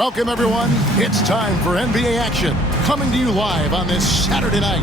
Welcome, everyone. It's time for NBA action, coming to you live on this Saturday night.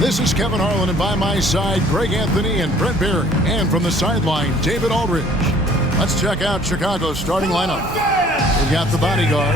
This is Kevin Harlan, and by my side, Greg Anthony and Brent Barry. And from the sideline, David Aldridge. Let's check out Chicago's starting lineup. We've got the bodyguard.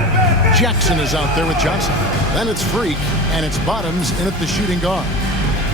Jackson is out there with Johnson. Then it's Freak, and it's Bottoms in at the shooting guard.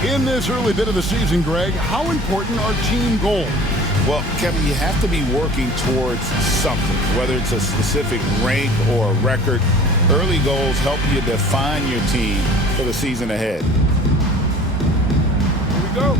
In this early bit of the season, Greg, how important are team goals? Well, Kevin, you have to be working towards something, whether it's a specific rank or a record. Early goals help you define your team for the season ahead. Here we go.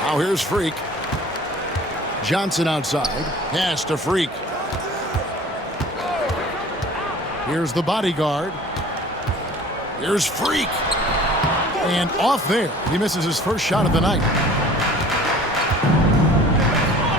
Now here's Freak. Johnson outside. Pass to Freak. Here's the bodyguard. Here's Freak. And off there. He misses his first shot of the night.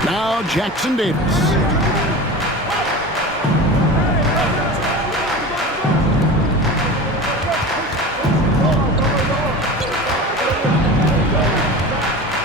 Now Jackson Davis.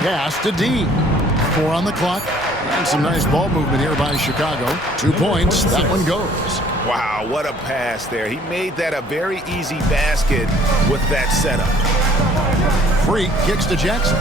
Pass to D. 4 on the clock. And some nice ball movement here by Chicago. 2 points. That one goes. Wow, what a pass there. He made that a very easy basket with that setup. Freak kicks to Jackson.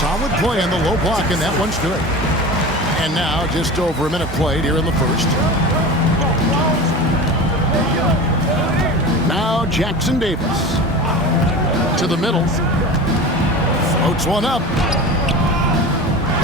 Solid play on the low block, and that one's good. And now just over a minute played here in the first. Now Jackson Davis to the middle. Floats one up.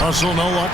Russell no luck.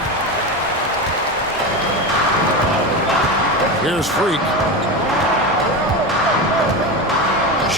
Here's Freak.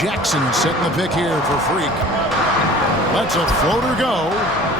Jackson setting the pick here for Freak. Lets a floater go.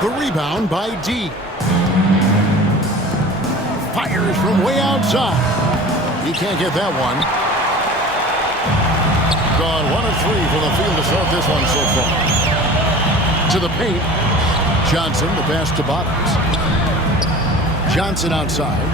The rebound by D. Fires from way outside. He can't get that one. Gone 1 of 3 from the field to start this one so far. To the paint. Johnson, the pass to Bottoms. Johnson outside.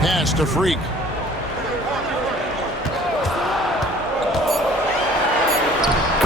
Pass to Freak.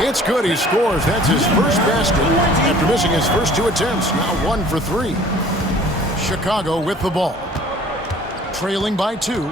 It's good. He scores. That's his first basket after missing his first 2 attempts. Now 1 for 3. Chicago with the ball. Trailing by 2.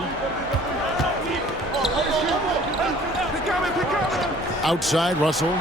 Outside, Russell.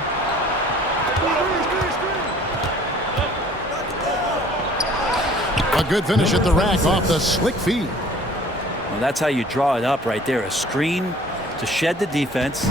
A good finish at the rack off the slick feed. Well, that's how you draw it up right there. A screen to shed the defense.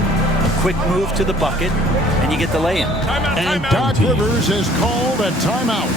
Quick move to the bucket, and you get the lay-in. And Doc Rivers has called a timeout.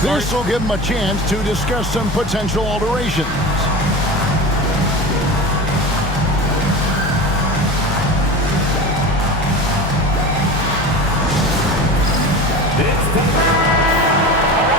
This will give him a chance to discuss some potential alterations.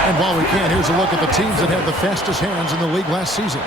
And while we can, here's a look at the teams that had the fastest hands in the league last season.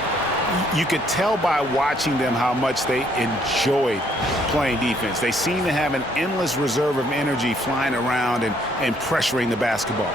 You could tell by watching them how much they enjoyed playing defense. They seem to have an endless reserve of energy flying around and pressuring the basketball.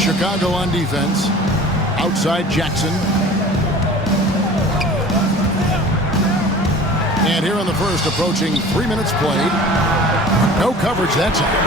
Chicago on defense. Outside Jackson. And here in the first, approaching 3 minutes played. No coverage that time.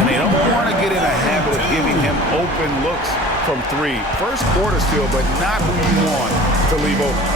And they don't want to get in a habit of giving him open looks from 3. First quarter still, but not who you want to leave open.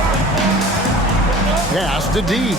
Pass to D.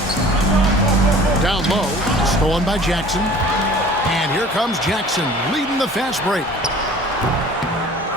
Down low. Stolen by Jackson. And here comes Jackson leading the fast break.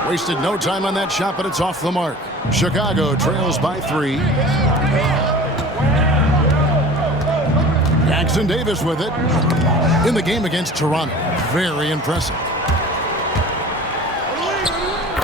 Wasted no time on that shot, but it's off the mark. Chicago trails by 3. Jackson Davis with it. In the game against Toronto. Very impressive.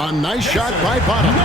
A nice shot by Bottom.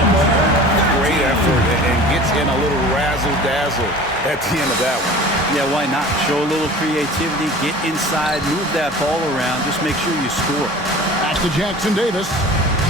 Great effort and gets in a little razzle-dazzle at the end of that one. Yeah, why not? Show a little creativity, get inside, move that ball around, just make sure you score. Back to Jackson Davis.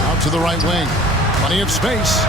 Out to the right wing. Plenty of space.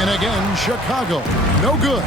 And again, Chicago. No good.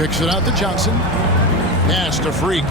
Kicks it out to Johnson. Pass to Freak.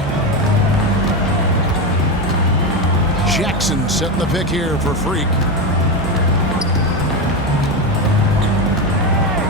Jackson setting the pick here for Freak.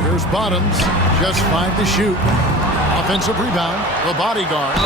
Here's Bottoms. Just 5 to shoot. Offensive rebound. The bodyguard.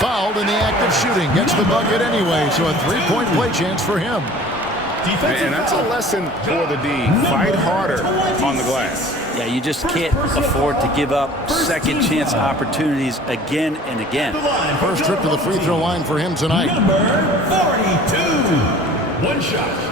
Fouled in the act of shooting. Gets the bucket anyway, so a 3-point play chance for him. And that's a lesson for the D. Fight harder on the glass. Yeah, you just can't afford to give up second chance opportunities again and again. First trip to the free throw line for him tonight. Number 42. One shot.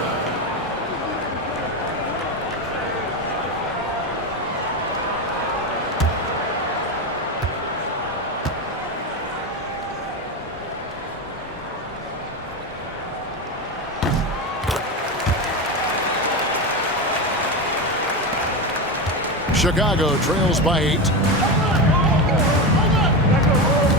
Chicago trails by 8.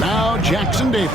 Now Jackson Davis.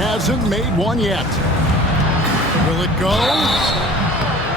Hasn't made one yet. Will it go?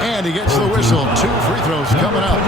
And he gets the whistle. 2 free throws coming up.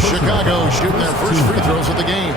Chicago shooting their first free throws of the game.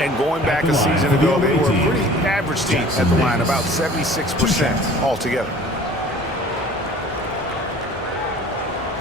And going back a season ago, they were a pretty average team at the line, about 76% altogether.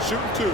Shooting 2.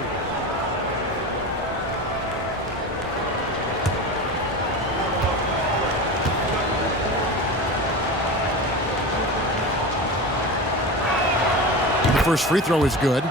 First free throw is good.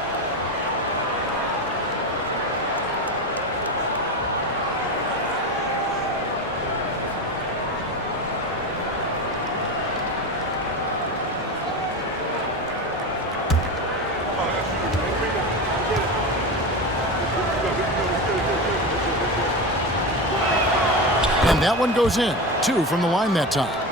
And that one goes in. 2 from the line that time.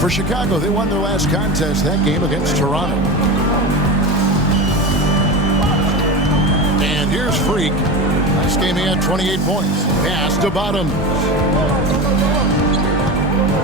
For Chicago, they won their last contest that game against Toronto. And here's Freak. This game he had 28 points. Pass to Bottom.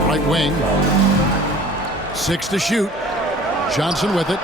Right wing. 6 to shoot. Johnson with it.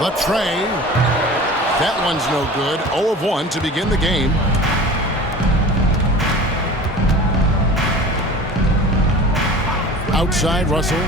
The tray. That one's no good. 0 of 1 to begin the game. Outside Russell.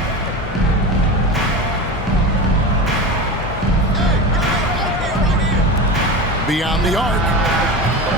Beyond the arc,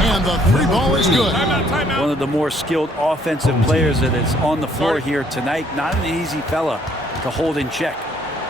and the 3 ball is good. One of the more skilled offensive players that is on the floor here tonight. Not an easy fella to hold in check.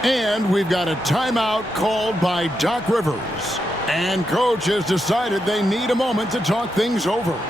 And we've got a timeout called by Doc Rivers. And coach has decided they need a moment to talk things over. All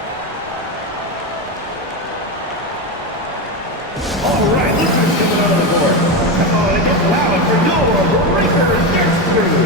right, let's get out of the court. Come on and get loud for your Breakers Dance Crew.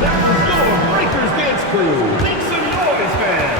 That's your Breakers Dance Crew. Make some noise, man.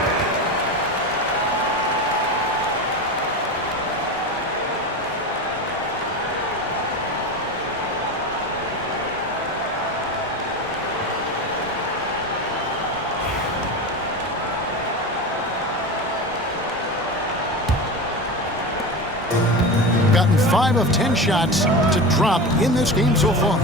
Gotten 5 of 10 shots to drop in this game so far.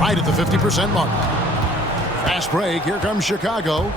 Right at the 50% mark. Fast break. Here comes Chicago.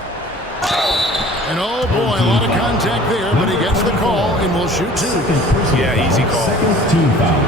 And oh boy, a lot of contact there, but he gets the call and will shoot 2. Yeah, easy call. Second team foul.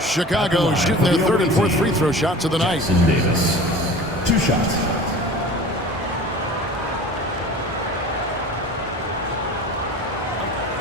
Chicago shooting their 3rd and 4th free throw shots of the night. Jackson Davis. 2 shots.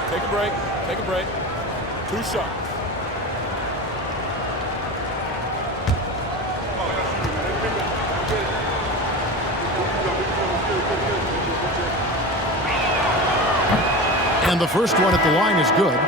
Take a break. Take a break. 2 shots. And the first one at the line is good.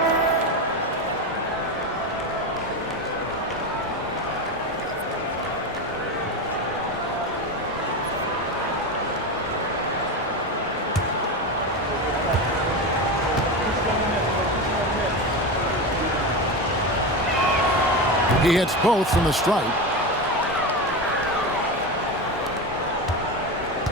He hits both from the stripe.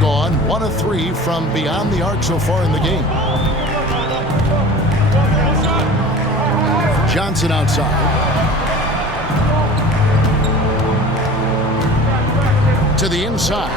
Gone 1 of 3 from beyond the arc so far in the game. Johnson outside. To the inside.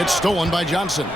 It's stolen by Johnson.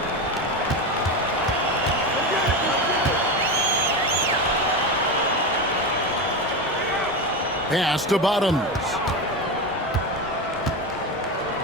Pass to Bottoms.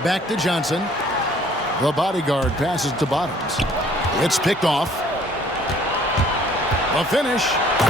Back to Johnson. The bodyguard passes to Bottoms. It's picked off. The finish.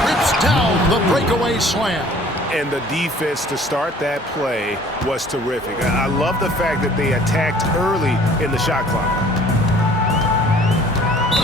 Rips down the breakaway slam. And the defense to start that play was terrific. I love the fact that they attacked early in the shot clock.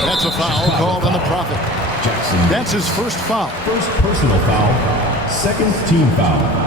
That's a foul called on the Prophet. Jackson. That's his first foul. First personal foul. Second team foul.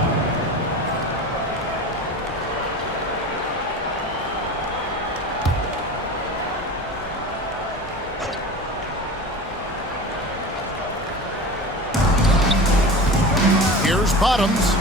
Here's Bottoms.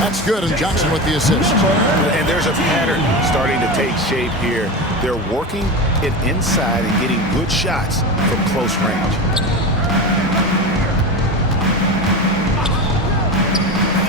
That's good, and Johnson with the assist. And there's a pattern starting to take shape here. They're working it inside and getting good shots from close range.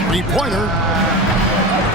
Three-pointer.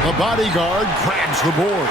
The bodyguard grabs the board.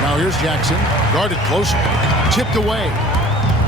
Now here's Jackson. Guarded closer. Tipped away.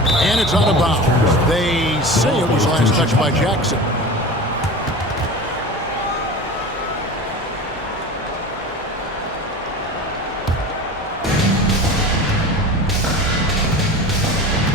And it's out of bounds. They say it was last touched by Jackson.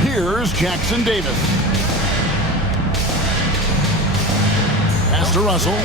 Here's Jackson Davis. Pass to Russell.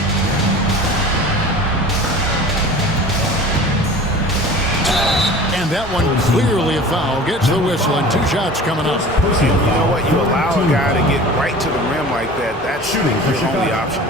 And that one clearly a foul. Gets the whistle and 2 shots coming up. You know what? You allow a guy to get right to the rim like that. That's your only option.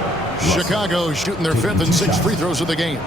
Chicago shooting their 5th and 6th free throws of the game.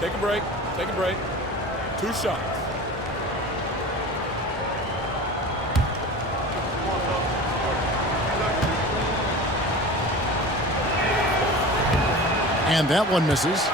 Take a break. Take a break. 2 shots. And that one misses.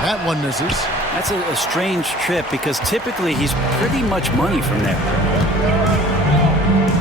That one misses. That's a strange trip because typically he's pretty much money from there.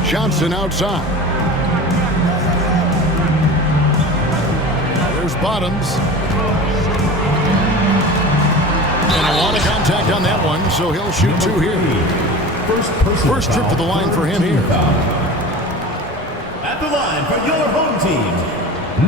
Johnson outside. There's Bottoms. And a lot of contact on that one, so he'll shoot 2 here. First trip to the line for him here. At the line for your home team,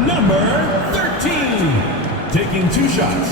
number 13. Taking 2 shots.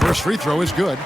First free throw is good.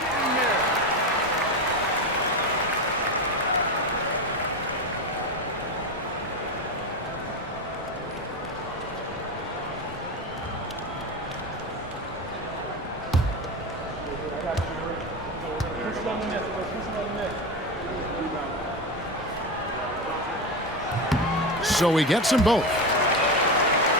So he gets them both.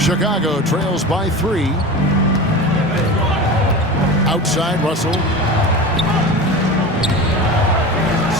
Chicago trails by 3. Outside Russell.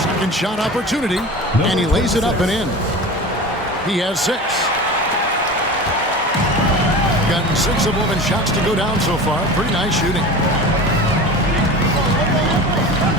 Second shot opportunity. And he lays it up and in. He has 6. Gotten 6 of 11 shots to go down so far. Pretty nice shooting.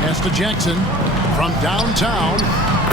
Pass to Jackson from downtown.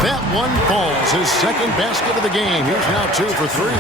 That one falls. His second basket of the game. He's now 2 for 3.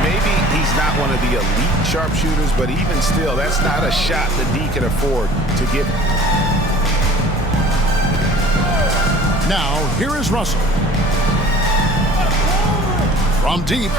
Maybe he's not one of the elite sharpshooters, but even still, that's not a shot that D can afford to give. Now, here is Russell. From deep.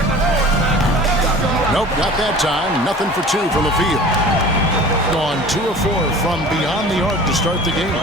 Nope, not that time. Nothing for 2 from the field. Gone 2 of 4 from beyond the arc to start the game.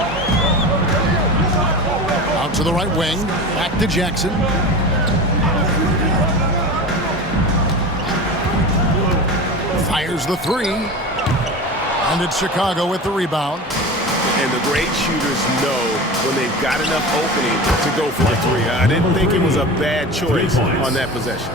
Out to the right wing. Back to Jackson. Fires the 3. And it's Chicago with the rebound. And the great shooters know when they've got enough opening to go for the 3. I didn't think it was a bad choice on that possession.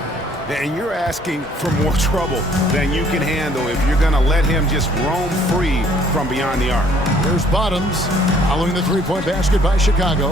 And you're asking for more trouble than you can handle if you're going to let him just roam free from beyond the arc. Here's Bottoms following the 3-point basket by Chicago.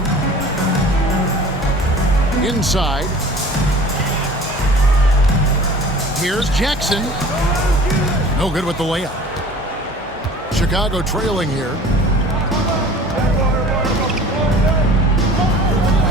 Inside. Here's Jackson. No good with the layup. Chicago trailing here.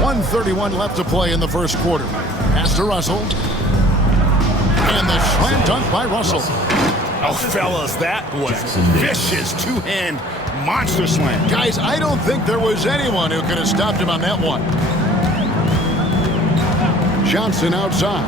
1:31 left to play in the first quarter. Pass to Russell. And the slam dunk by Russell. Oh, fellas, that was vicious two-hand monster slam. Guys, I don't think there was anyone who could have stopped him on that one. Johnson outside.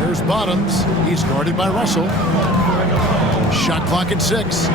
Here's Bottoms. He's guarded by Russell. Shot clock at 6.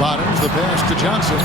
Bottoms, the pass to Johnson.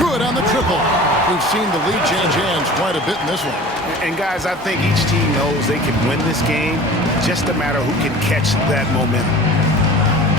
Good on the triple. We've seen the lead change hands quite a bit in this one. And guys, I think each team knows they can win this game. Just a matter who can catch that momentum.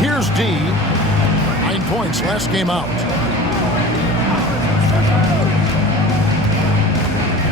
Here's D. 9 points last game out.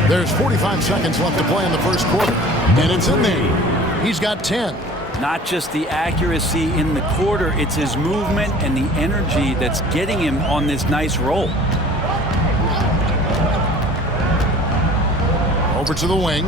There's 45 seconds left to play in the first quarter. And it's in there. He's got 10. Not just the accuracy in the quarter, it's his movement and the energy that's getting him on this nice roll. Over to the wing.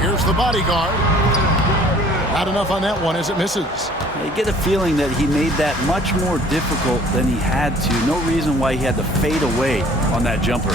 Here's the bodyguard. Not enough on that one as it misses. You get a feeling that he made that much more difficult than he had to. No reason why he had to fade away on that jumper.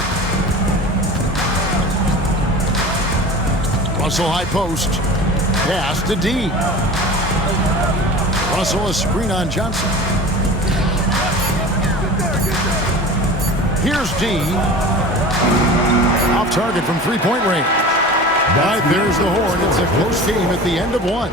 Russell high post. Pass to D. Russell a screen on Johnson. Here's D. Off target from 3-point range. Right, there's the horn. It's a close game at the end of 1.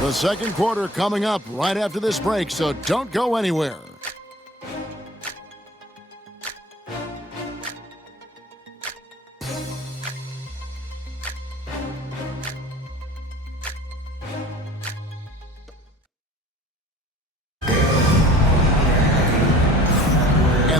The second quarter coming up right after this break, so don't go anywhere.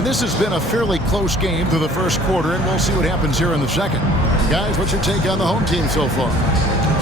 This has been a fairly close game through the first quarter, and we'll see what happens here in the second. Guys, what's your take on the home team so far?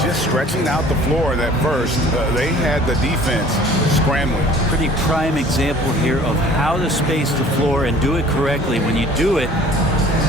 Just stretching out the floor that first. They had the defense scrambling. Pretty prime example here of how to space the floor and do it correctly. When you do it,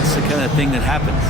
it's the kind of thing that happens.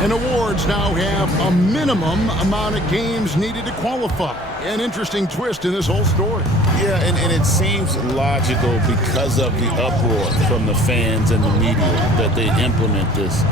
And awards now have a minimum amount of games needed to qualify. An interesting twist in this whole story. Yeah, and it seems logical because of the uproar from the fans and the media that they implement this.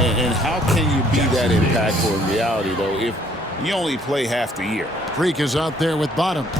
And how can you be that impactful in reality, though, if you only play half the year? Freak is out there with Bottoms.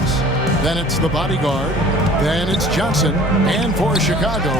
Then it's the bodyguard. Then it's Johnson. And for Chicago,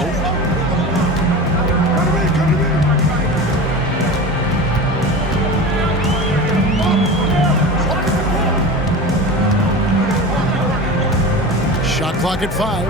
shot clock at 5.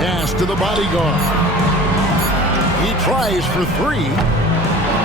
Pass to the bodyguard. He tries for 3.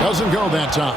Doesn't go that time.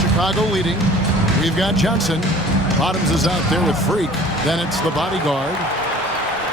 Chicago leading. We've got Johnson. Bottoms is out there with Freak. Then it's the bodyguard.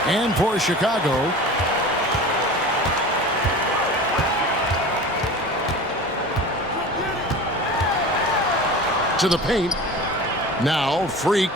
And for Chicago, to the paint. Now Freak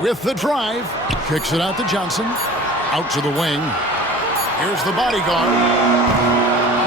with the drive. Kicks it out to Johnson. Out to the wing. Here's the bodyguard.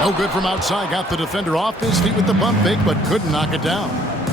No good from outside. Got the defender off his feet with the bump fake, but couldn't knock it down.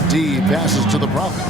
D passes to the Prophet.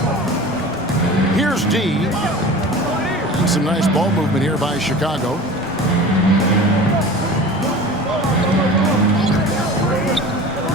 Here's D. And some nice ball movement here by Chicago.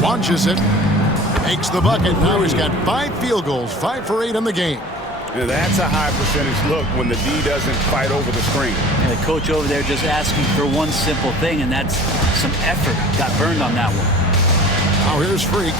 Launches it. Makes the bucket. Now he's got 5 field goals. 5 for 8 in the game. Now, that's a high percentage look when the D doesn't fight over the screen. And the coach over there just asking for one simple thing, and that's some effort. Got burned on that one. Now here's Freak.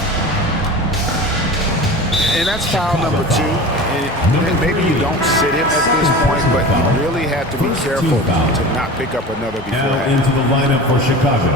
And that's foul number 2. And maybe you don't sit him at this point, but you really have to be careful to not pick up another before Now that. into the lineup for Chicago.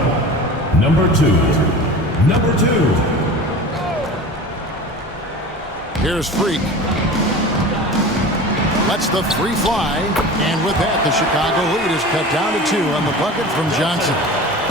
Number 2. Number 2. Here's Freak. Lets the 3 fly. And with that, the Chicago lead is cut down to 2 on the bucket from Johnson.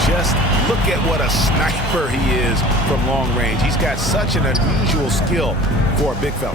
Just look at what a sniper he is from long range. He's got such an unusual skill for a big fella.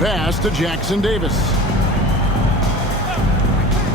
Pass to Jackson Davis.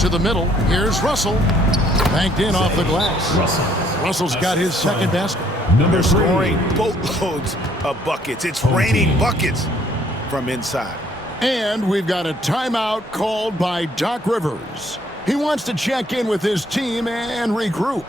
To the middle. Here's Russell. Banked in off the glass. Russell's got his second basket. Number They're 3. scoring boatloads of buckets. It's raining buckets from inside. And we've got a timeout called by Doc Rivers. He wants to check in with his team and regroup.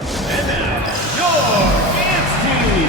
And now, your dance team.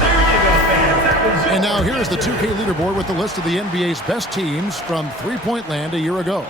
There you go, fans. That was your And now here's the 2K leaderboard with the list of the NBA's best teams from three-point land a year ago.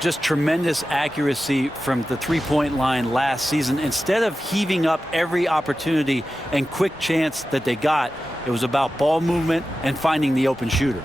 Just tremendous accuracy from the three-point line last season. Instead of heaving up every opportunity and quick chance that they got, it was about ball movement and finding the open shooter.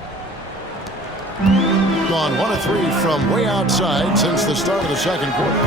Gone 1 of 3 from way outside since the start of the second quarter.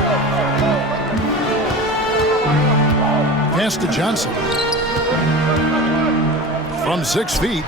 Pass to Johnson. From 6 feet.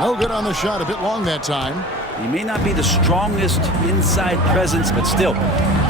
No good on the shot, a bit long that time. He may not be the strongest inside presence, but still,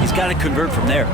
he's got to convert from there.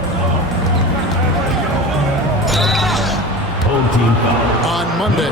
home team foul. On Monday,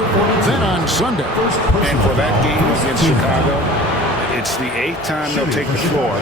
then on Sunday. And for that game against Chicago, it's the 8th time they'll take the floor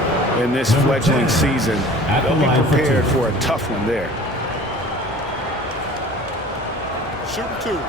in this fledgling season. They'll be prepared for a tough one there. Shooting 2.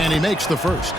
And he makes the first.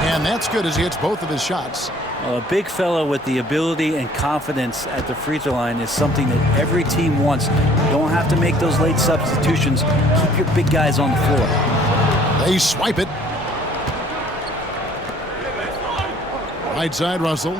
And that's good as he hits both of his shots. A big fella with the ability and confidence at the free throw line is something that every team wants. You don't have to make those late substitutions. Keep your big guys on the floor. They swipe it. Right side, Russell.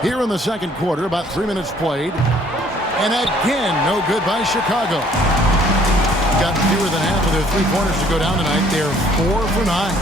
Here in the second quarter, about 3 minutes played. And again, no good by Chicago. Gotten fewer than half of their three-pointers to go down tonight. They're 4 for 9.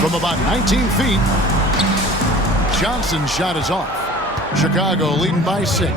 From about 19 feet, Johnson's shot is off. Chicago leading by 6.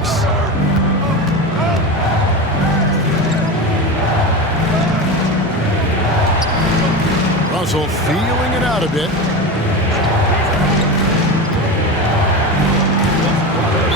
Russell feeling it out a bit.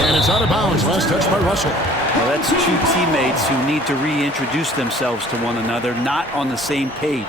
And it's out of bounds. Last touch by Russell. Well, that's two teammates who need to reintroduce themselves to one another, not on the same page.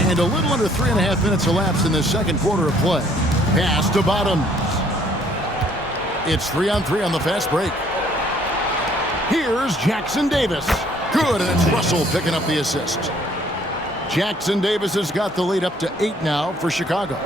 And a little under 3.5 minutes elapsed in the second quarter of play. Pass to Bottoms. It's 3-on-3 on the fast break. Here's Jackson Davis. Good, and it's Russell picking up the assist. Jackson Davis has got the lead up to 8 now for Chicago.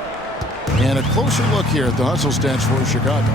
And a closer look here at the hustle stats for Chicago.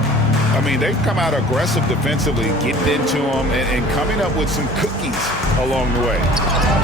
I mean, they've come out aggressive defensively, getting into them and coming up with some cookies along the way.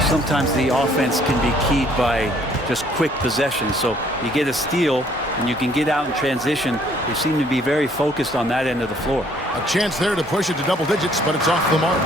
Sometimes the offense can be keyed by just quick possession. So you get a steal and you can get out in transition. They seem to be very focused on that end of the floor. A chance there to push it to double digits, but it's off the mark.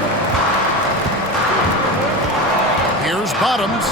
Here's Bottoms.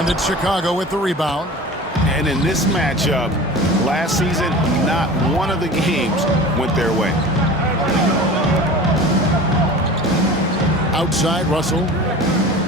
And it's Chicago with the rebound. And in this matchup, last season, not one of the games went their way. Outside, Russell.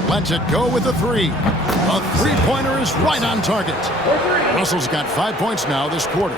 Lets it go with the three. A three-pointer is right on target. Russell's got 5 points now this quarter.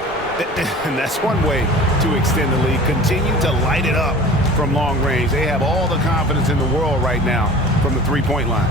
And that's one way to extend the lead. Continue to light it up from long range. They have all the confidence in the world right now from the three-point line.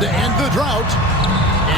To end the drought.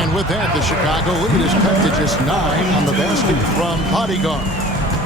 And with that, the Chicago lead is cut to just 9 on the basket from Bodyguard.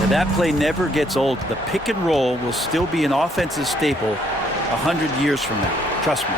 Yeah, that play never gets old. The pick and roll will still be an offensive staple 100 years from now. Trust me.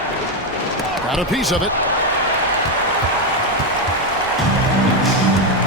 Got a piece of it.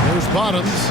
Here's Bottoms.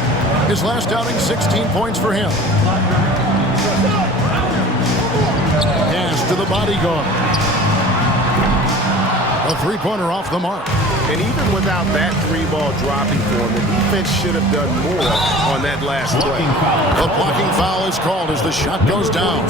His last outing, 16 points for him. Pass to the Bodyguard. A three-pointer off the mark. And even without that three-ball dropping for him, the defense should have done more on that last play. The blocking foul is called as the shot goes down.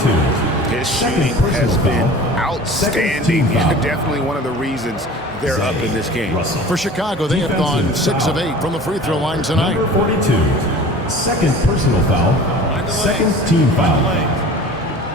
His shooting has been outstanding. Definitely one of the reasons they're up in this game. For Chicago, they have gone 6 of 8 from the free throw line tonight. Number 42, second personal foul, second team foul.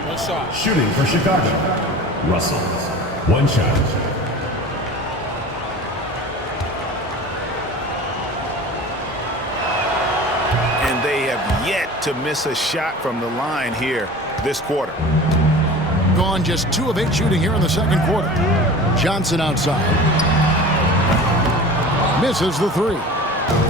One shot. Shooting for Chicago, Russell. One shot. And they have yet to miss a shot from the line here this quarter. Gone just 2 of 8 shooting here in the second quarter. Johnson outside. Misses the three.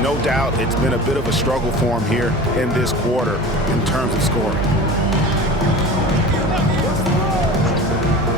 No doubt it's been a bit of a struggle for him here in this quarter in terms of scoring.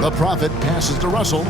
The Prophet passes to Russell.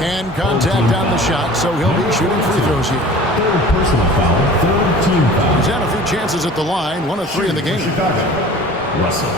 And contact on the shot, so he'll be shooting free throws here. Third personal foul, third team foul. He's had a few chances at the line, 1 of 3 in the game. Chicago, Russell.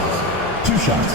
2 shots.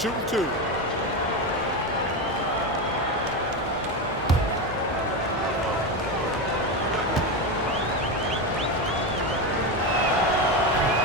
Shooting 2.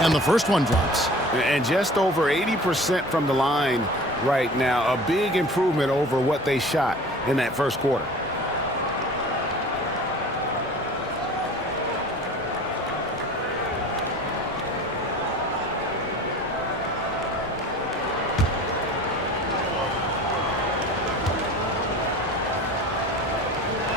And the first one drops. And just over 80% from the line right now. A big improvement over what they shot in that first quarter.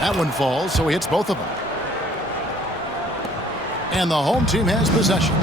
That one falls, so he hits both of them. And the home team has possession.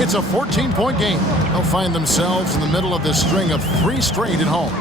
It's a 14-point game. They'll find themselves in the middle of this string of 3 straight at home.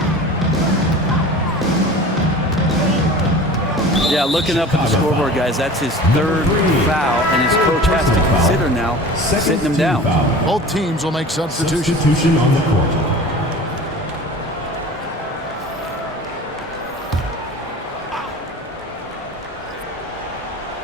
Yeah, looking up at the scoreboard, guys, that's his 3rd foul, and his coach has to consider now sitting him down. Both teams will make substitutions. Substitution on the court.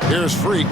Here's Freak.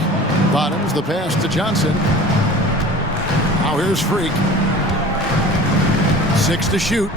Bottoms the pass to Johnson. Now here's Freak. 6 to shoot.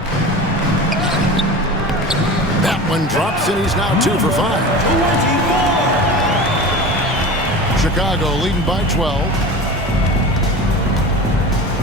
That one drops, and he's now 2 for 5. Chicago leading by 12.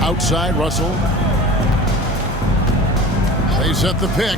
Outside, Russell. They set the pick.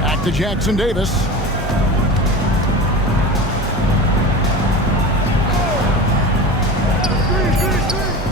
Back to Jackson Davis.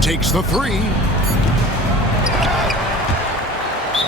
Takes the 3.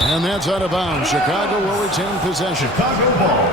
And that's out of bounds. Chicago will retain possession. Chicago ball.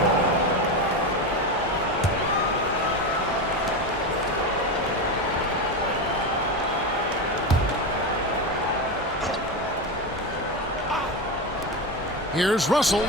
Here's Russell.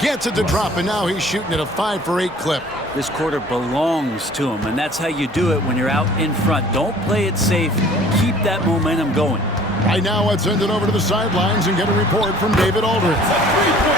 Gets it to drop, and now he's shooting at a 5 for 8 clip. This quarter belongs to him, and that's how you do it when you're out in front. Don't play it safe. Keep that momentum going. Right now, let's send it over to the sidelines and get a report from David Aldridge.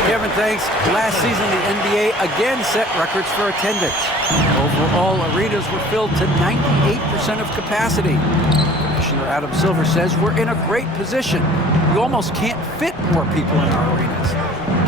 Kevin, thanks. Last season, the NBA again set records for attendance. Overall, arenas were filled to 98% of capacity. Commissioner Adam Silver says we're in a great position. You almost can't fit more people in our arenas.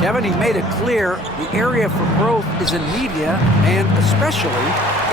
Kevin, he made it clear the area for growth is in media and especially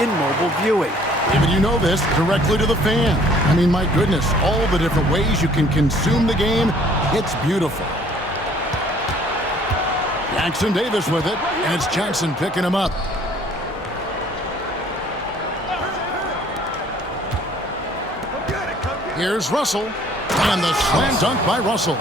in mobile viewing. David, you know this, directly to the fan. I mean, my goodness, all the different ways you can consume the game, it's beautiful. Jackson Davis with it, and it's Johnson picking him up. Here's Russell. And the slam dunk by Russell.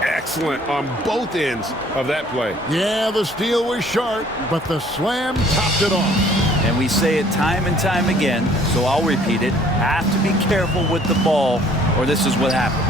Excellent on both ends of that play. Yeah, the steal was sharp, but the slam topped it off. And we say it time and time again, so I'll repeat it. Have to be careful with the ball, or this is what happens.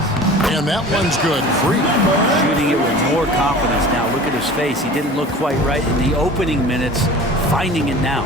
And that one's good. Free. Shooting it with more confidence now. Look at his face. He didn't look quite right in the opening minutes. Finding it now.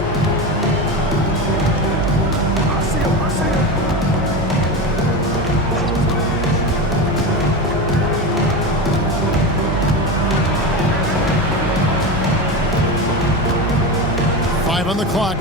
On the clock.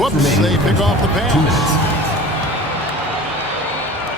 Whoops, they pick off the pass.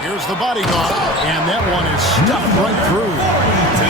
Here's the body guard, and that one is stuffed right through.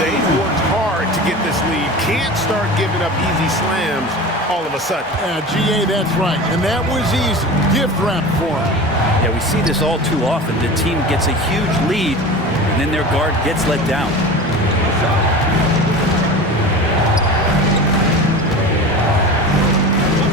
They've worked hard to get this lead. Can't start giving up easy slams all of a sudden. GA, that's right, and that was easy. Gift wrap for him. Yeah, we see this all too often. The team gets a huge lead, and then their guard gets let down.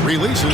Releases.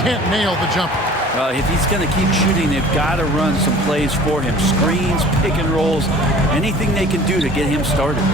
Can't nail the jumper. Well, if he's going to keep shooting, they've got to run some plays for him. Screens, pick and rolls, anything they can do to get him started.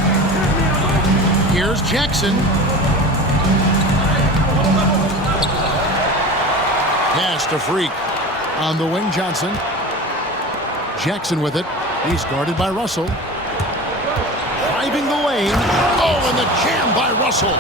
Here's Jackson. Pass to Freak. On the wing, Johnson. Jackson with it. He's guarded by Russell. Driving the lane. Oh, and the jam by Russell.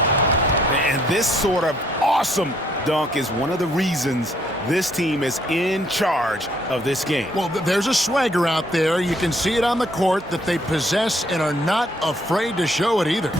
And this sort of awesome dunk is one of the reasons this team is in charge of this game. Well, there's a swagger out there. You can see it on the court that they possess and are not afraid to show it either.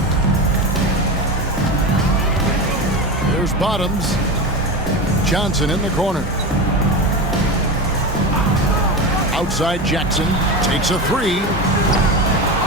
There's Bottoms. Johnson in the corner. Outside Jackson takes a three.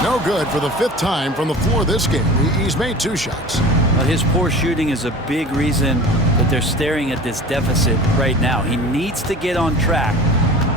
No good for the fifth time from the floor this game. He's made 2 shots. Well, his poor shooting is a big reason that they're staring at this deficit right now. He needs to get on track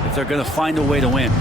if they're going to find a way to win.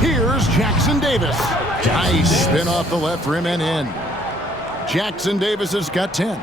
Here's Jackson Davis. Nice spin off the left rim and in. Jackson Davis has got 10.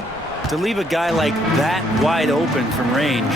To leave a guy like that wide open from range,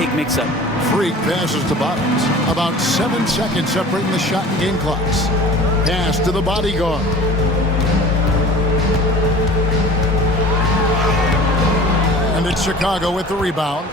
big mix-up. Freak passes to Bottoms. About 7 seconds separating the shot and game clocks. Pass to the bodyguard. And it's Chicago with the rebound.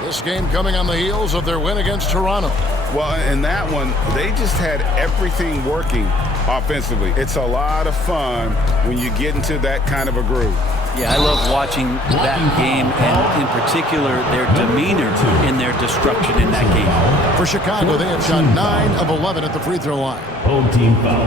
This game coming on the heels of their win against Toronto. Well, in that one, they just had everything working offensively. It's a lot of fun when you get into that kind of a groove. Yeah, I love watching that game, and in particular, their demeanor in their destruction in that game. For Chicago, they have shot 9 of 11 at the free throw line. Home team foul.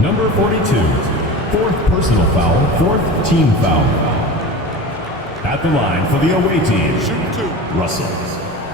Number 42. 4th personal foul. 4th team foul. At the line for the away team. Shooting 2. Russell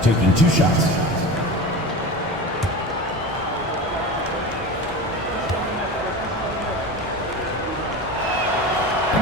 taking 2 shots.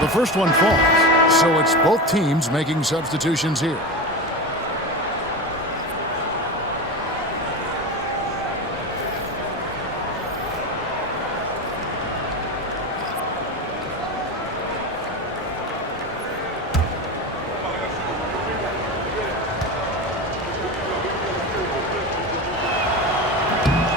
The first one falls, so it's both teams making substitutions here.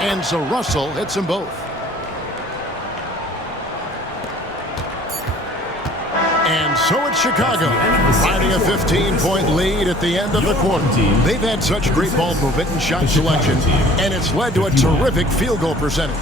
And so Russell hits them both. And so it's Chicago, finding a 15-point lead at the end of the quarter. They've had such great ball movement and shot selection, and it's led to a terrific field goal percentage.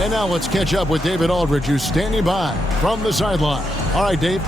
And now let's catch up with David Aldridge, who's standing by from the sideline. All right, Dave.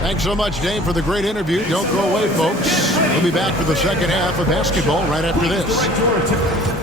Thanks so much, Dave, for the great interview. Don't go away, folks. We'll be back for the second half of basketball right after this.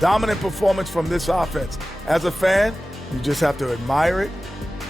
Dominant performance from this offense. As a fan, you just have to admire it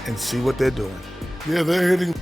and see what they're doing. Yeah, they're hitting.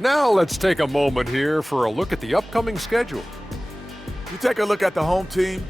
Now let's take a moment here for a look at the upcoming schedule. You take a look at the home team,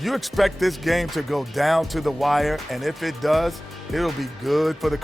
you expect this game to go down to the wire, and if it does, it'll be good for the...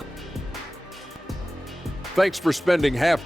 Thanks for spending half.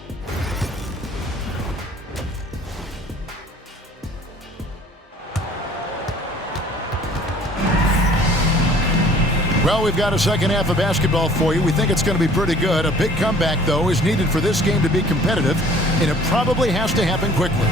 Well, we've got a second half of basketball for you. We think it's going to be pretty good. A big comeback, though, is needed for this game to be competitive, and it probably has to happen quickly.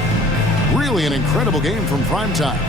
Really an incredible game from primetime.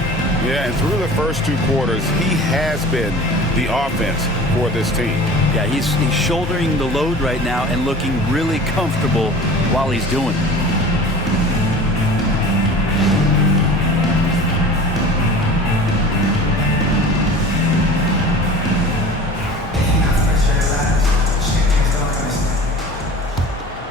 Yeah, and through the first 2 quarters, he has been the offense for this team. Yeah, he's shouldering the load right now and looking really comfortable while he's doing it.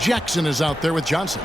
Jackson is out there with Johnson.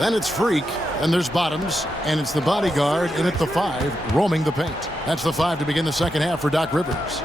Then it's Freak, and there's Bottoms, and it's the bodyguard in at the 5, roaming the paint. That's the 5 to begin the second half for Doc Rivers.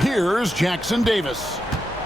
Here's Jackson Davis.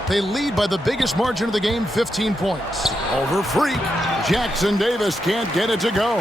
They lead by the biggest margin of the game, 15 points. Over Freak. Jackson Davis can't get it to go.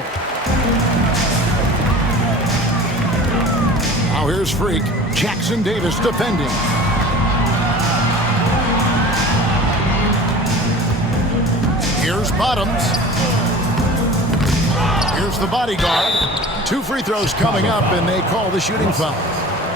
Now here's Freak. Jackson Davis defending. Here's Bottoms. Here's the bodyguard. 2 free throws coming up, and they call the shooting foul.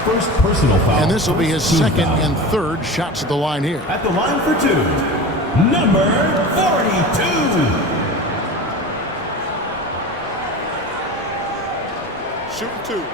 First personal foul. And this will be his second and third shots at the line here. At the line for 2, number 42. Shooting 2.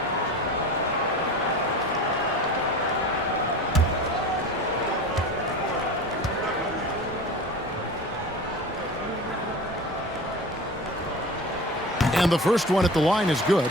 And the first one at the line is good.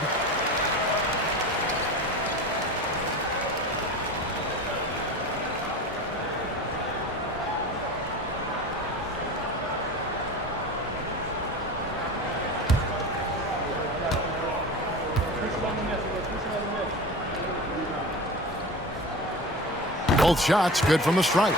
Both shots good from the stripe.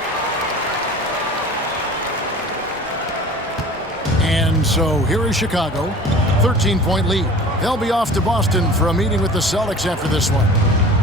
And so here is Chicago. 13-point lead. They'll be off to Boston for a meeting with the Celtics after this one.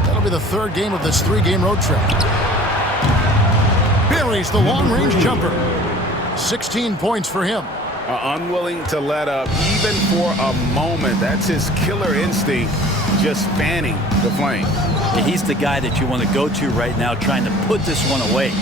That'll be the 3rd game of this 3-game road trip. Buries the long-range jumper. 16 points for him. Unwilling to let up even for a moment. That's his killer instinct, just fanning the flame. He's the guy that you want to go to right now, trying to put this one away.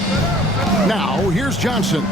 Now, here's Johnson.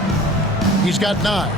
He's got 9.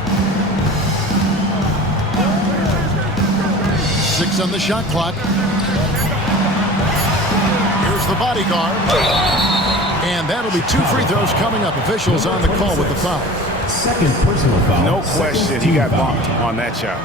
6 on the shot clock. Here's the bodyguard. And that'll be 2 free throws coming up. Officials on the call with the foul. Second personal foul. No question, he got bumped on that shot.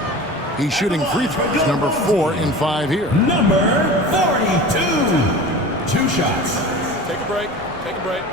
He's shooting free throws, number 4 in 5 here. Number 42. 2 shots. Take a break. Take a break.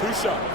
2 shots.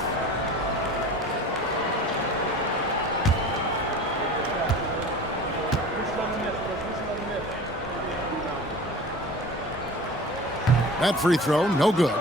That free throw, no good.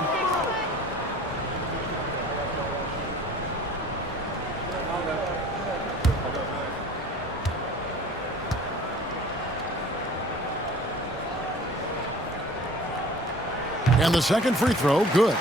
And the second free throw, good.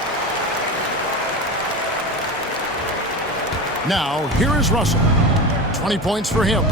Now, here is Russell. 20 points for him.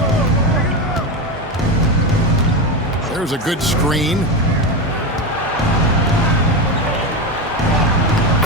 There's a good screen.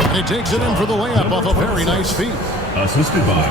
And he takes it in for the layup off a very nice feed. Assisted by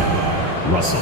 Russell.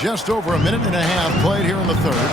Just over a minute and a half played here in the 3rd.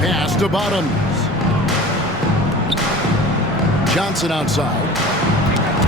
Pass to Bottoms. Johnson outside.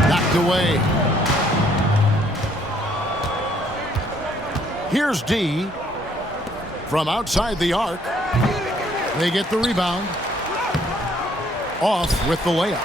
Knocked away. Here's D. From outside the arc. They get the rebound. Off with the layup.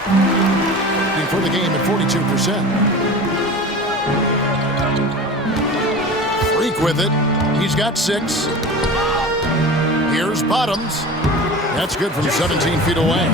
For the game at 42%. Freak with it. He's got 6. Here's Bottoms. That's good from 17 feet away.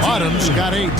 Bottoms got 8.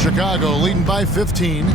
Chicago leading by 15.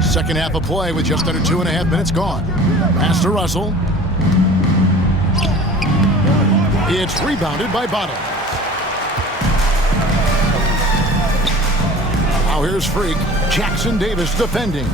Second half of play with just under 2.5 minutes gone. Pass to Russell. It's rebounded by Bottoms. Now here's Freak. Jackson Davis defending.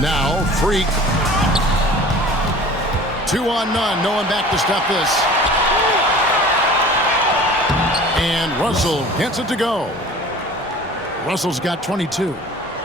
Now, Freak. 2-on-none. No one back to stop this. And Russell gets it to go. Russell's got 22.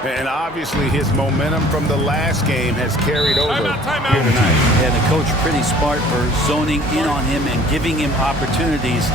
And obviously his momentum from the last game has carried over here tonight. And the coach pretty smart for zoning in on him and giving him opportunities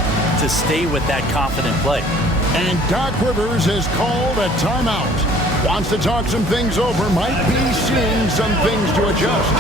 to stay with that confident play. And Doc Rivers has called a timeout. Wants to talk some things over. Might be seeing some things to adjust.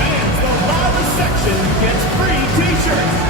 Fans, the loudest section gets free T-shirts.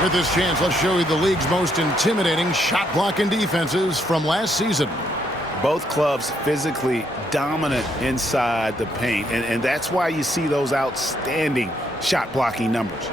With this chance, let's show you the league's most intimidating shot blocking defenses from last season. Both clubs physically dominant inside the paint, and that's why you see those outstanding shot blocking numbers.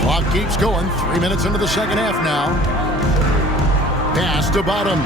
Clock keeps going. 3 minutes into the second half now. Pass to Bottom.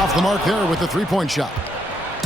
Off the mark there with the three-point shot.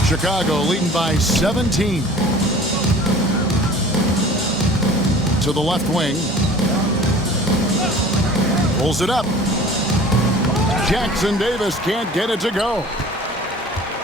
Chicago leading by 17. To the left wing. Pulls it up. Jackson Davis can't get it to go.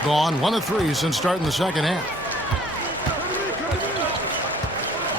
Gone 1 of 3 since starting the second half.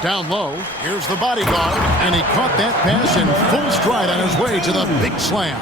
Down low, here's the bodyguard, and he caught that pass in full stride on his way to the big slam.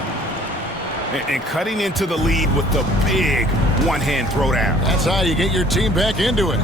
And cutting into the lead with the big one-hand throwdown. That's how you get your team back into it.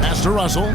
Pass to Russell.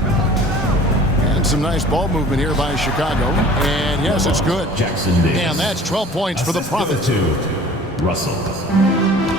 And some nice ball movement here by Chicago. And yes, it's good. Jackson Davis. And that's 12 points for the Profits. Russell.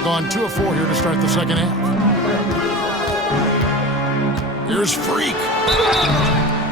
Gone 2 of 4 here to start the second half. Here's Freak.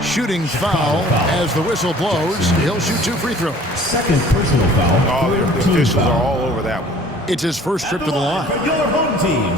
Shooting foul as the whistle blows. He'll shoot 2 free throws. Second personal foul. Oh, the officials are all over that one. It's his first trip to the line. For your home team,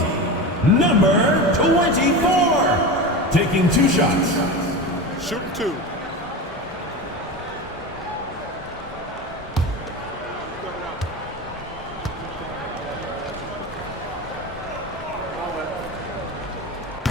number 24. Taking 2 shots. Shooting 2.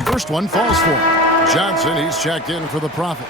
First one falls for him. Johnson, he's checked in for the Profit.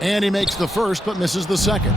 And he makes the first but misses the second.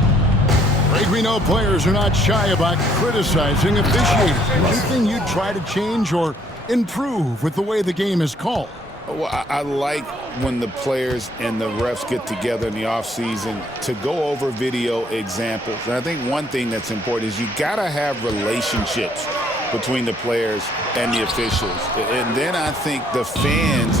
Greg, we know players are not shy about criticizing officiating. Anything you'd try to change or improve with the way the game is called? Well, I like when the players and the refs get together in the offseason to go over video examples. And I think one thing that's important is you got to have relationships between the players and the officials. And then I think the fans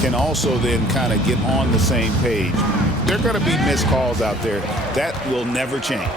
can also then kind of get on the same page. There are going to be missed calls out there. That will never change.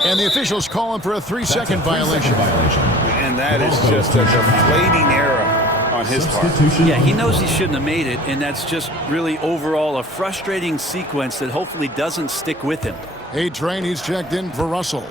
And the officials calling for a 3-second violation. And that is just a deflating error on his part. Yeah, he knows he shouldn't have made it, and that's just really overall a frustrating sequence that hopefully doesn't stick with him. A-Train, he's checked in for Russell.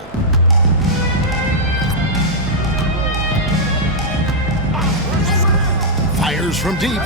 Fires from deep.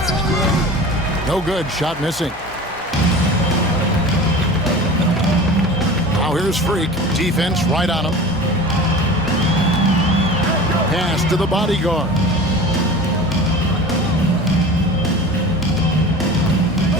No good, shot missing. Now here's Freak. Defense right on him. Pass to the bodyguard.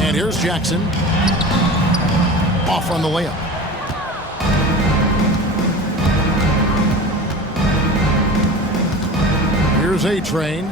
And here's Jackson. Off on the layup. Here's A-Train.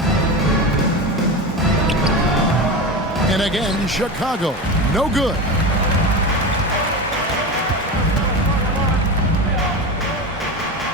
And again, Chicago. No good.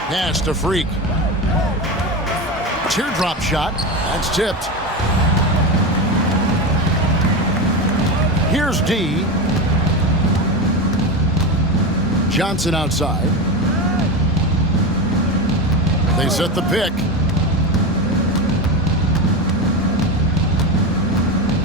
Pass to Freak. Teardrop shot. That's tipped. Here's D. Johnson outside. They set the pick.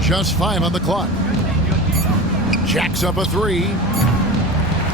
Just 5 on the clock. Jacks up a three.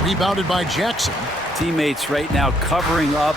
Rebounded by Jackson. Teammates right now covering up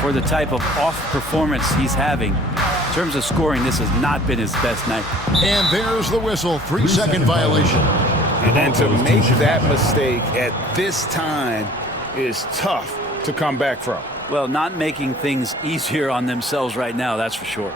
for the type of off performance he's having. In terms of scoring, this has not been his best night. And there's the whistle. 3-second violation. And to make that mistake at this time is tough to come back from. Well, not making things easier on themselves right now, that's for sure.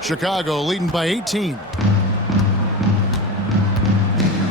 Chicago leading by 18.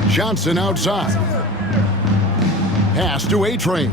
Johnson outside. Pass to A-Train.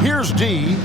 Here's D.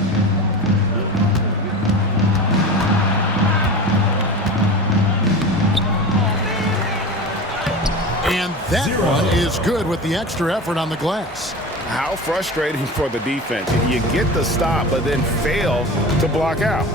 And that one is good with the extra effort on the glass. How frustrating for the defense. You get the stop, but then fail to block out.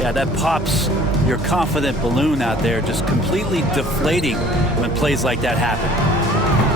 Yeah, that pops your confident balloon out there, just completely deflating when plays like that happen.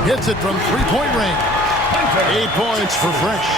Hits it from three-point range. 8 points for Fresh.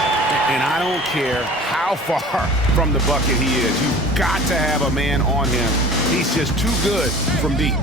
And I don't care how far from the bucket he is. You've got to have a man on him. He's just too good from deep.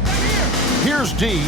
Here's D.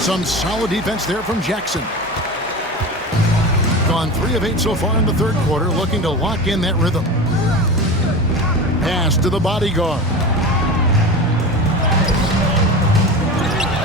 Some solid defense there from Jackson. Gone 3 of 8 so far in the third quarter, looking to lock in that rhythm. Pass to the bodyguard.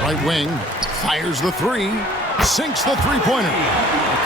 Right wing, fires the three, sinks the three-pointer.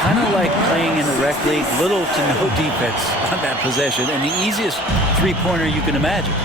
Kind of like playing in the rec league, little to no defense on that possession, and the easiest three-pointer you can imagine.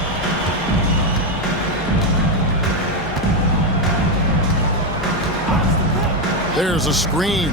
There's a screen.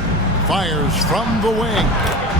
Fires from the wing.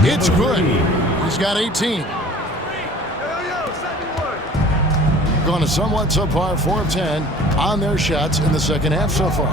It's good. He's got 18. Going to somewhat subpar 4 of 10 on their shots in the second half so far.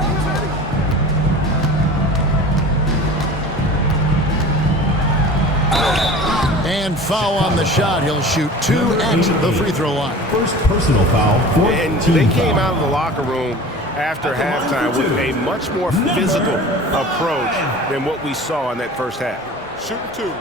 And foul on the shot. He'll shoot 2 at the free throw line. First personal foul for And team they came foul. out of the locker room after halftime with a much more physical approach than what we saw in that first half. Shooting 2.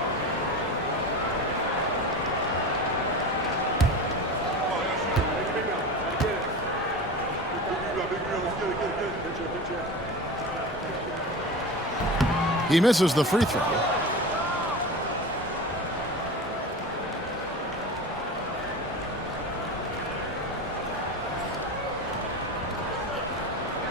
He misses the free throw.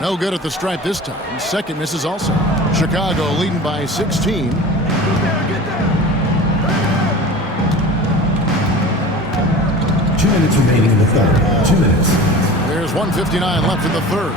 No good at the stripe this time. Second misses also. Chicago leading by 16. Two minutes remaining in the third. 2 minutes. There's 1:59 left in the third.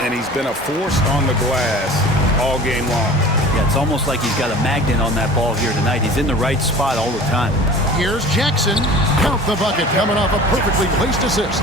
And he's been a force on the glass all game long. Yeah, it's almost like he's got a magnet on that ball here tonight. He's in the right spot all the time. Here's Jackson. Count the bucket, coming off a perfectly placed assist.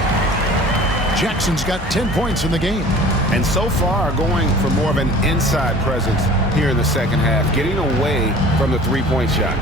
Jackson's got 10 points in the game. And so far going for more of an inside presence here in the second half, getting away from the three-point shot.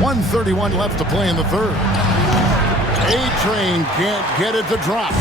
1:31 left to play in the third. A-Train can't get it to drop.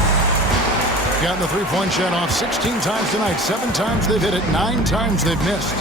Gotten the three-point shot off 16 times tonight. 7 times they've hit it, 9 times they've missed.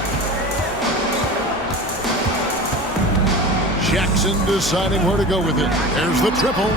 Jackson deciding where to go with it. There's the triple.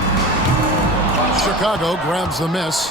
Chicago grabs the miss.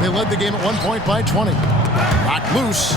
They led the game at 1 point by 20. Knocked loose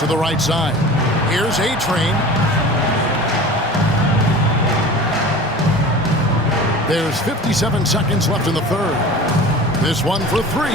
to the right side. Here's A-Train. There's 57 seconds left in the third. This one for 3.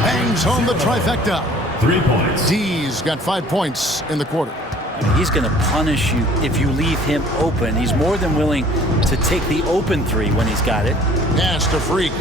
Bangs home the trifecta. 3 points. D's got 5 points in the quarter. He's going to punish you if you leave him open. He's more than willing to take the open three when he's got it. Pass to Freak.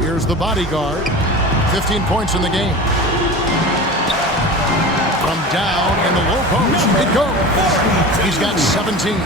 Here's the bodyguard. 15 points in the game. From down in the low post, it goes. He's got 17.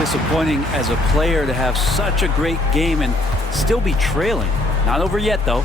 Disappointing as a player to have such a great game and still be trailing. Not over yet, though.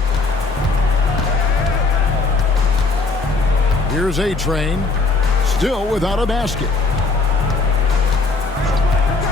Here's A-Train. still without a basket.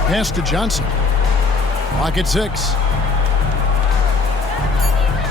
Pass to Johnson. Clock at 6.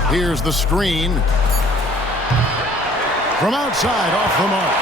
Here's the screen. From outside, off the mark.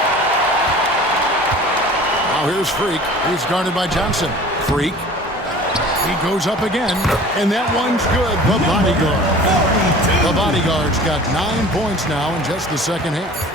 Now here's Freak. He's guarded by Johnson. Freak. He goes up again, and that one's good. The bodyguard. The bodyguard's got 9 points now in just the second half.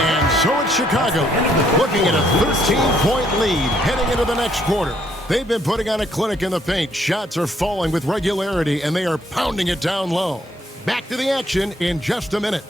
And so it's Chicago, looking at a 13-point lead heading into the next quarter. They've been putting on a clinic in the paint. Shots are falling with regularity, and they are pounding it down low. Back to the action in just a minute.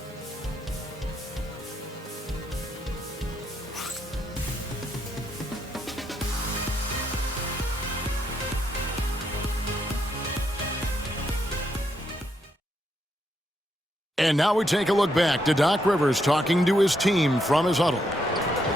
And now we take a look back to Doc Rivers talking to his team from his huddle.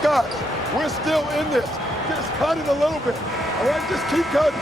Guys, we're still in this. Just cut it a little bit. All right, just keep cutting.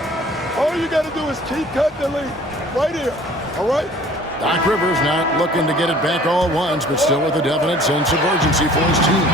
All you got to do is keep cutting the lead. Right here. All right? Doc Rivers not looking to get it back all at once, but still with a definite sense of urgency for his team.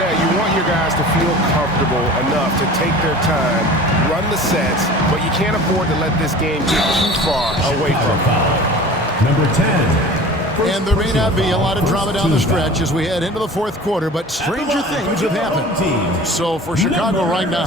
Yeah, you want your guys to feel comfortable enough to take their time, run the sets, but you can't afford to let this game get too far away from them. Number 10. And there may not be a lot of drama down the stretch as we head into the fourth quarter, but stranger things have happened. So for Chicago right now,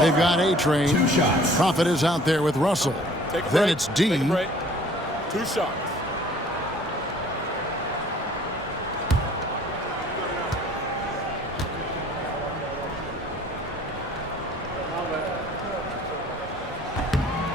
they've got A-Train. Prophet is out there with Russell. Then it's D. 2 shots.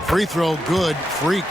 Free throw good. Freak.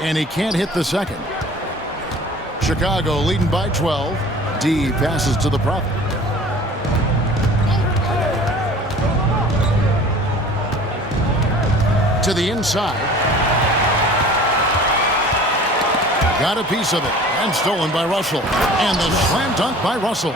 And he can't hit the second. Chicago leading by 12. D passes to the Prophet. To the inside. Got a piece of it. And stolen by Russell. And the slam dunk by Russell.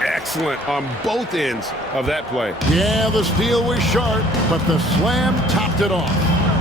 Excellent on both ends of that play. Yeah, the steal was sharp, but the slam topped it off.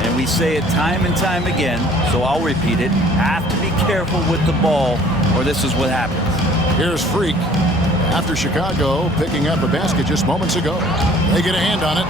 And we say it time and time again, so I'll repeat it. Have to be careful with the ball, or this is what happens. Here's Freak. After Chicago picking up a basket just moments ago. They get a hand on it.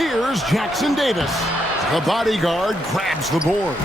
Here's Jackson Davis. The bodyguard grabs the board.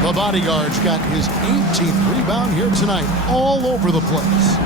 The bodyguard's got his 18th rebound here tonight, all over the place.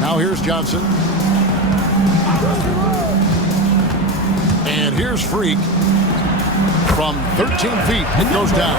Now here's Johnson. And here's Freak. From 13 feet, it goes down.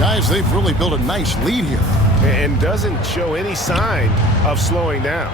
Guys, they've really built a nice lead here. And doesn't show any sign of slowing down.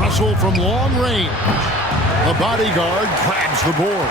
Russell from long range. The bodyguard grabs the board.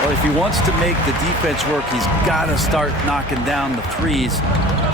Well, if he wants to make the defense work, he's got to start knocking down the threes.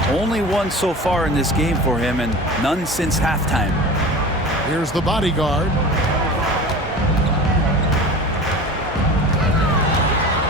Only one so far in this game for him, and none since halftime. Here's the bodyguard.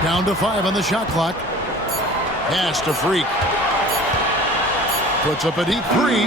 Down to 5 on the shot clock. Pass to Freak. Puts up a deep 3.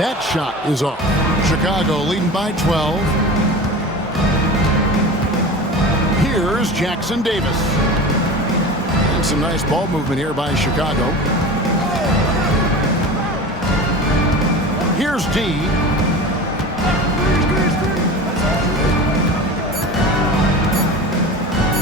That shot is off. Chicago leading by 12. Here's Jackson Davis. And some nice ball movement here by Chicago. Here's D.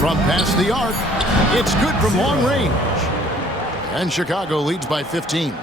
From past the arc, it's good from long range. And Chicago leads by 15.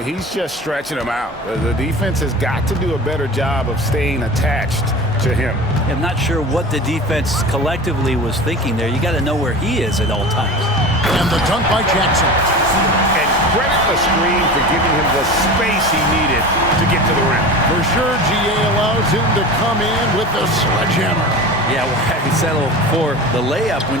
He's just stretching them out. The defense has got to do a better job of staying attached to him. I'm not sure what the defense collectively was thinking there. You got to know where he is at all times. And the dunk by Jackson. And credit the screen for giving him the space he needed to get to the rim. For sure, GA allows him to come in with the sledgehammer. Yeah, well, I settle for the layup when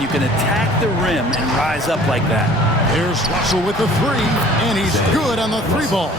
you can attack the rim and rise up like that. Here's Russell with the 3, and he's good on the 3 ball.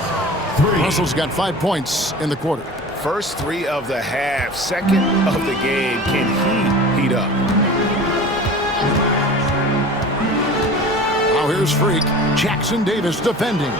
Russell's got 5 points in the quarter. First 3 of the half, second of the game. Can he heat up? Now here's Freak. Jackson Davis defending.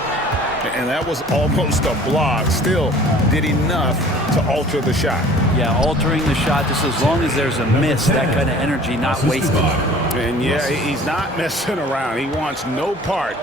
And that was almost a block. Still did enough to alter the shot. Yeah, altering the shot just as long as there's a miss, that kind of energy not wasted. And yeah, he's not messing around. He wants no part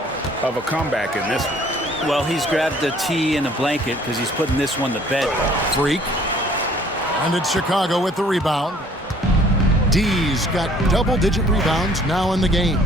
of a comeback in this one. Well, he's grabbed the tee and a blanket because he's putting this one to bed. Freak. And it's Chicago with the rebound. D's got double-digit rebounds now in the game.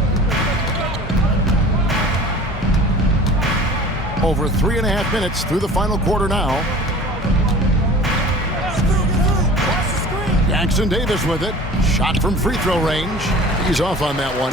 Over 3.5 minutes through the final quarter now. Jackson Davis with it. Shot from free throw range. He's off on that one.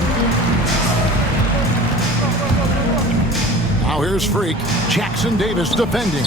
Now here's Freak. Jackson Davis defending.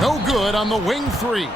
No good on the wing 3.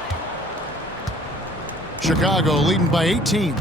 Chicago leading by 18.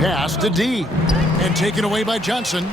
Pass to D. And taken away by Johnson.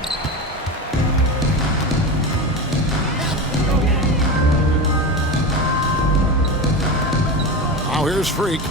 Now here's Freak.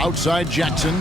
Outside Jackson.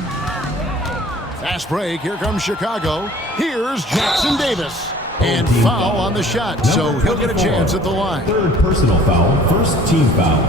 Fast break. Here comes Chicago. Here's Jackson Davis. And foul on the shot, so he'll get a chance at the line. Third personal foul, first team foul.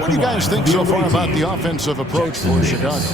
What do you guys think so far about the offensive approach for Chicago?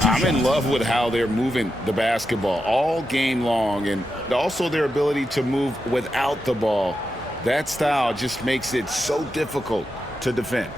I'm in love with how they're moving the basketball all game long, and also their ability to move without the ball. That style just makes it so difficult to defend.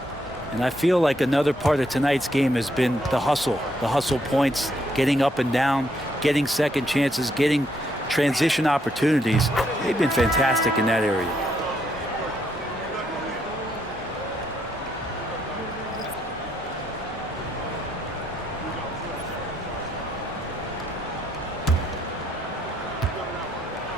And I feel like another part of tonight's game has been the hustle points, getting up and down, getting second chances, getting transition opportunities. They've been fantastic in that area.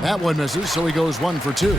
That one misses, so he goes 1 for 2.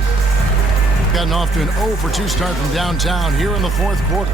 Gotten off to an 0 for 2 start from downtown here in the fourth quarter.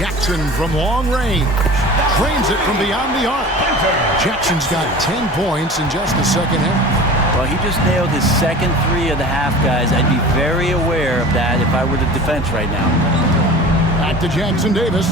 Jackson from long range. Drains it from beyond the arc. Jackson's got 10 points in just the second half. Well, he just nailed his second 3 of the half, guys. I'd be very aware of that if I were the defense right now. Back to Jackson Davis.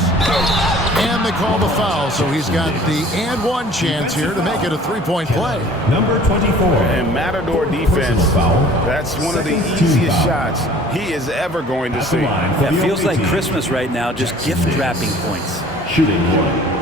And they call the foul, so he's got the and one chance here to make it a 3-point play. Number 24. And Matador defense, that's one of the easiest shots he is ever going to see. Yeah, it feels like Christmas right now, just gift wrapping points. Shooting 1.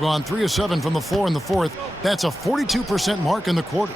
Gone 3 of 7 from the floor in the fourth. That's a 42% mark in the quarter.